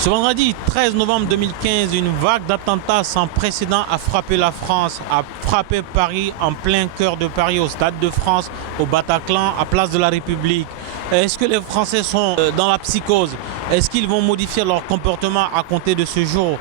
Ce vendredi 13 novembre 2015, une vague d'attentats sans précédent a frappé la France, a frappé Paris en plein cœur de Paris, au Stade de France, au Bataclan, à Place de la République. Est-ce que les Français sont dans la psychose? Est-ce qu'ils vont modifier leur comportement à compter de ce jour?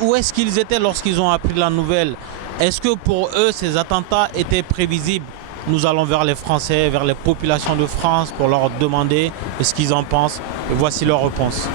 Où est-ce qu'ils étaient lorsqu'ils ont appris la nouvelle? Est-ce que pour eux, ces attentats étaient prévisibles? Nous allons vers les Français, vers les populations de France pour leur demander ce qu'ils en pensent. Et voici leur réponse.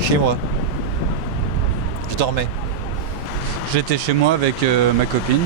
Chez moi. Je dormais. J'étais chez moi avec ma copine,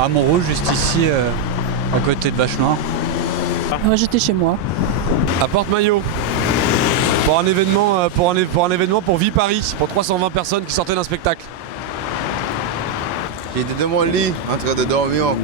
à Montrouge, juste ici, à côté de Vachemin. J'étais chez moi. À Porte-Maillot. Pour un événement, pour Vie Paris, pour 320 personnes qui sortaient d'un spectacle. J'étais dans mon lit, en train de dormir.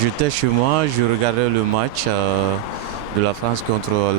J'étais chez moi, je regardais le match de la France contre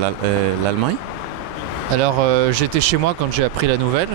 l'Allemagne. Alors j'étais chez moi quand j'ai appris la nouvelle.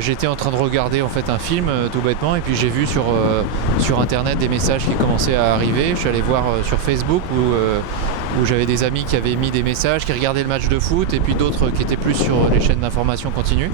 J'étais en train de regarder en fait un film tout bêtement et puis j'ai vu sur internet des messages qui commençaient à arriver. Je suis allé voir sur Facebook où j'avais des amis qui avaient mis des messages, qui regardaient le match de foot et puis d'autres qui étaient plus sur les chaînes d'information continue.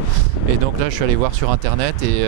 Et donc là je suis allé voir sur internet et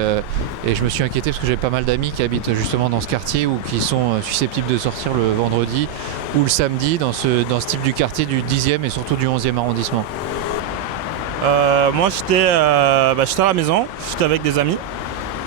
je me suis inquiété parce que j'ai pas mal d'amis qui habitent justement dans ce quartier ou qui sont susceptibles de sortir le vendredi ou le samedi dans ce type du quartier du 10e et surtout du 11e arrondissement. Moi j'étais à la maison, j'étais avec des amis.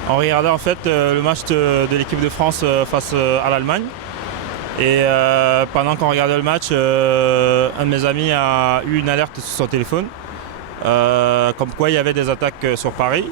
On regardait en fait le match de l'équipe de France face à l'Allemagne. Et pendant qu'on regardait le match, un de mes amis a eu une alerte sur son téléphone. Comme quoi il y avait des attaques sur Paris.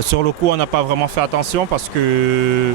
Sur le coup on n'a pas vraiment fait attention parce que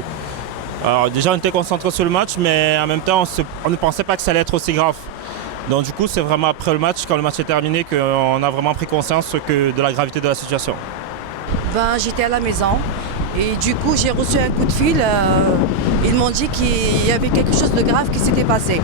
alors, déjà on était concentré sur le match mais en même temps on ne pensait pas que ça allait être aussi grave. Donc du coup, c'est vraiment après le match, quand le match est terminé, qu'on a vraiment pris conscience de la gravité de la situation. J'étais à la maison et du coup, j'ai reçu un coup de fil. Ils m'ont dit qu'il y avait quelque chose de grave qui s'était passé.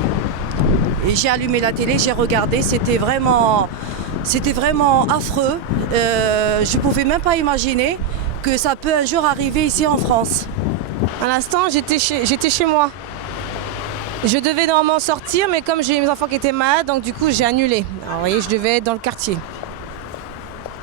Et j'ai allumé la télé, j'ai regardé, c'était vraiment affreux. Je ne pouvais même pas imaginer que ça peut un jour arriver ici en France. À l'instant, j'étais chez moi. Je devais normalement sortir, mais comme j'ai mes enfants qui étaient malades, donc du coup j'ai annulé. Alors, vous voyez, je devais être dans le quartier.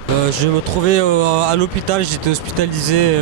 Je me trouvais à l'hôpital, j'étais hospitalisé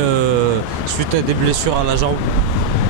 suite à des blessures à la jambe.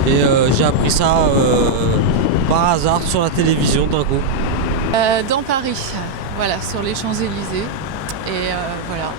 Et j'ai appris ça par hasard sur la télévision d'un coup. Dans Paris, voilà, sur les Champs-Élysées. Et voilà.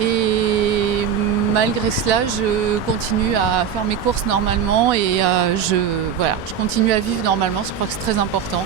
Et malgré cela, je continue à faire mes courses normalement et je continue à vivre normalement. Je crois que c'est très important.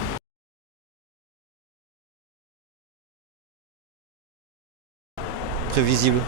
Prévisible.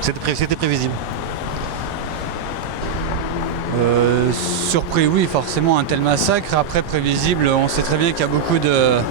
C'était prévisible. Surpris, oui, forcément, un tel massacre. Après, prévisible, on sait très bien qu'il y a beaucoup de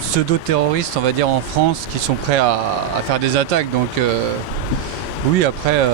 pseudo-terroristes, on va dire, en France qui sont prêts à faire des attaques. Donc oui, après,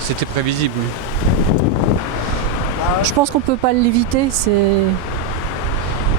c'était prévisible. Oui. Je pense qu'on ne peut pas l'éviter.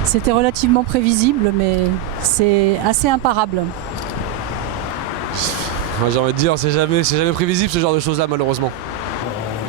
C'était relativement prévisible, mais c'est assez imparable. Moi, j'ai envie de dire, c'est jamais prévisible ce genre de choses-là, malheureusement.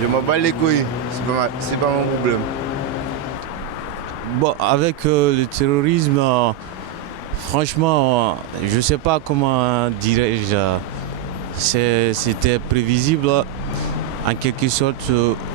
Je m'en bats les couilles, c'est pas mon problème. Bon, avec le terrorisme, franchement, je ne sais pas comment dirais-je. C'était prévisible, en quelque sorte,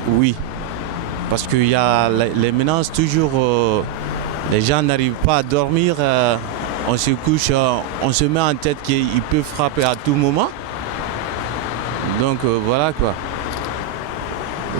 oui. Parce qu'il y a les menaces toujours. Les gens n'arrivent pas à dormir. On se couche, on se met en tête qu'il peut frapper à tout moment. Donc voilà quoi.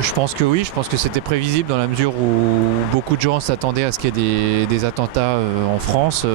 Je pense que oui, je pense que c'était prévisible dans la mesure où beaucoup de gens s'attendaient à ce qu'il y ait des attentats en France,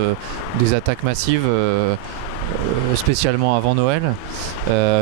des attaques massives, spécialement avant Noël.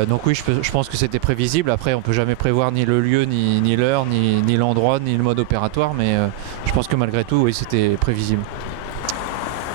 Donc oui, je pense que c'était prévisible. Après, on ne peut jamais prévoir ni le lieu, ni l'heure, ni l'endroit, ni le mode opératoire, mais je pense que malgré tout, oui, c'était prévisible.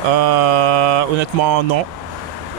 Honnêtement, non.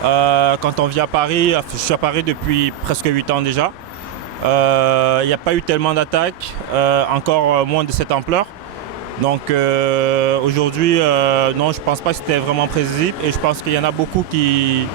Quand on vit à Paris, je suis à Paris depuis presque 8 ans déjà. Il n'y a pas eu tellement d'attaques, encore moins de cette ampleur. Donc aujourd'hui, non, je ne pense pas que c'était vraiment prévisible et je pense qu'il y en a beaucoup qui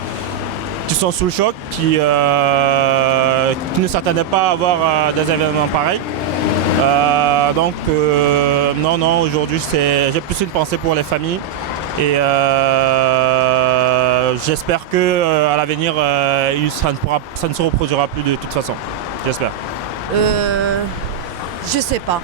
sont sous le choc, qui ne s'attendaient pas à avoir des événements pareils. Non, aujourd'hui j'ai plus une pensée pour les familles et j'espère que à l'avenir ça ne se reproduira plus de toute façon. J'espère. Je sais pas.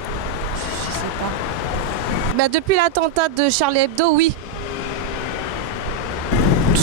Bah, depuis l'attentat de Charlie Hebdo, oui. Tout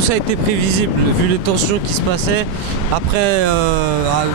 ça a été prévisible, vu les tensions qui se passaient. Après,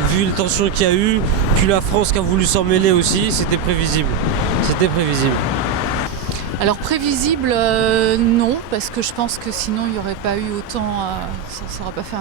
vu les tensions qu'il y a eu, puis la France qui a voulu s'en mêler aussi, c'était prévisible. C'était prévisible. Alors prévisible, non, parce que je pense que sinon il n'y aurait pas eu autant, ça n'aurait pas fait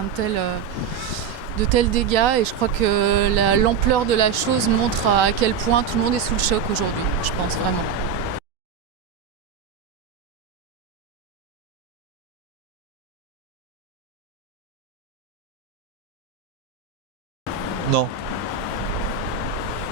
de tels dégâts. Et je crois que l'ampleur de la chose montre à quel point tout le monde est sous le choc aujourd'hui, je pense vraiment. Non.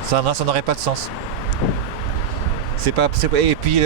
Ça n'aurait pas de sens. Et puis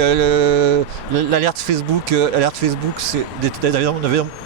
l'alerte Facebook, n'avait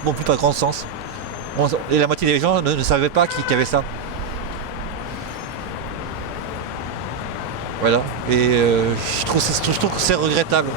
non plus pas grand sens. Et la moitié des gens ne savaient pas qu'il y avait ça. Voilà. Et je trouve que c'est regrettable.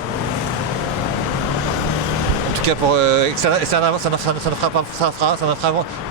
En tout cas,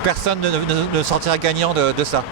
personne ne sortira gagnant de ça.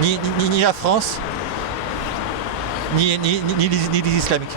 Ni la France, ni les islamiques.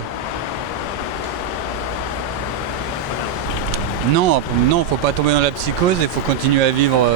Non, faut pas tomber dans la psychose, il faut continuer à vivre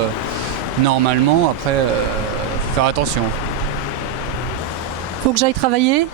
normalement. Après, faut faire attention. Faut que j'aille travailler.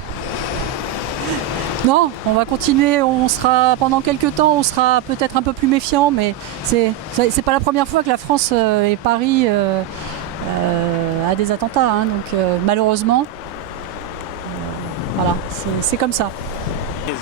Non, on va continuer, on sera pendant quelques temps, on sera peut-être un peu plus méfiant, mais c'est pas la première fois que la France et Paris a des attentats, hein, donc malheureusement, voilà, c'est comme ça.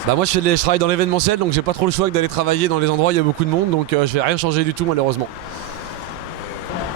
Bah moi je travaille dans l'événementiel, donc j'ai pas trop le choix que d'aller travailler dans les endroits où il y a beaucoup de monde, donc je vais rien changer du tout malheureusement.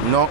Non.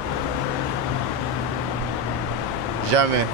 Jamais.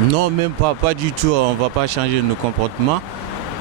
Non, même pas du tout. On ne va pas changer nos comportements.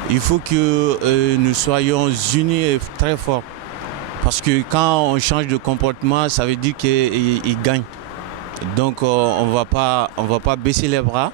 Il faut que nous soyons unis et très forts. Parce que quand on change de comportement, ça veut dire qu'ils gagnent. Donc on ne va pas baisser les bras.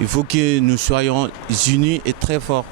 Il faut que nous soyons unis et très forts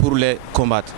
pour les combattre.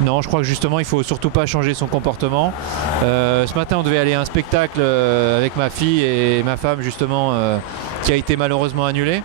Non, je crois que justement il faut surtout pas changer son comportement. Ce matin on devait aller à un spectacle avec ma fille et ma femme justement qui a été malheureusement annulé.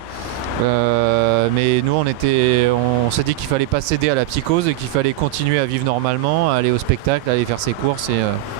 Mais nous on s'est dit qu'il fallait pas céder à la psychose et qu'il fallait continuer à vivre normalement, à aller au spectacle, à aller faire ses courses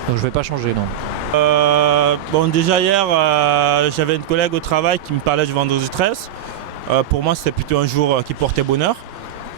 donc je vais pas changer, non. Bon, déjà hier j'avais une collègue au travail qui me parlait du vendredi 13. Pour moi c'était plutôt un jour qui portait bonheur.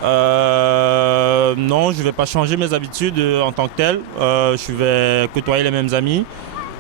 Non, je ne vais pas changer mes habitudes en tant que tel. Je vais côtoyer les mêmes amis,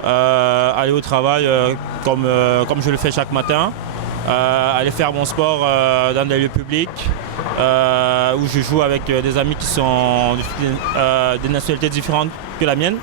aller au travail comme je le fais chaque matin, aller faire mon sport dans des lieux publics où je joue avec des amis qui sont des nationalités différentes que la mienne.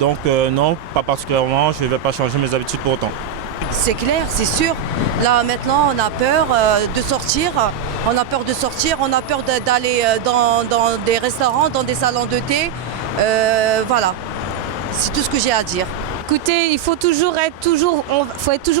Donc non, pas particulièrement, je ne vais pas changer mes habitudes pour autant. C'est clair, c'est sûr. Là maintenant on a peur de sortir. On a peur de sortir, on a peur d'aller dans des restaurants, dans des salons de thé. Voilà, c'est tout ce que j'ai à dire. Écoutez, il faut être toujours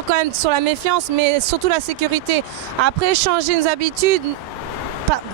quand même sur la méfiance, mais surtout la sécurité. Après, changer nos habitudes,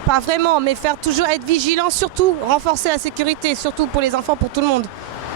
pas vraiment, mais toujours être vigilant, surtout renforcer la sécurité, surtout pour les enfants, pour tout le monde.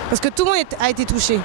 Parce que tout le monde a été touché.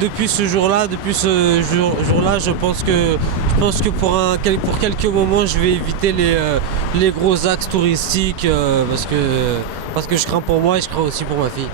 Depuis ce jour-là, je pense que pour quelques moments, je vais éviter les gros axes touristiques parce que je crains pour moi et je crains aussi pour ma fille.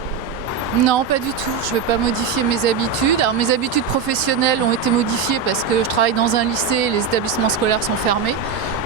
Non, pas du tout. Je ne vais pas modifier mes habitudes. Alors, mes habitudes professionnelles ont été modifiées parce que je travaille dans un lycée et les établissements scolaires sont fermés.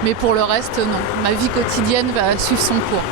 Mais pour le reste, non. Ma vie quotidienne va suivre son cours.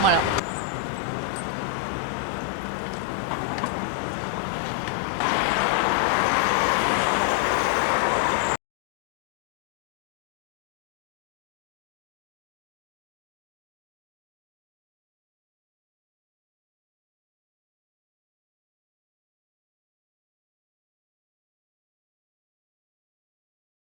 Voilà.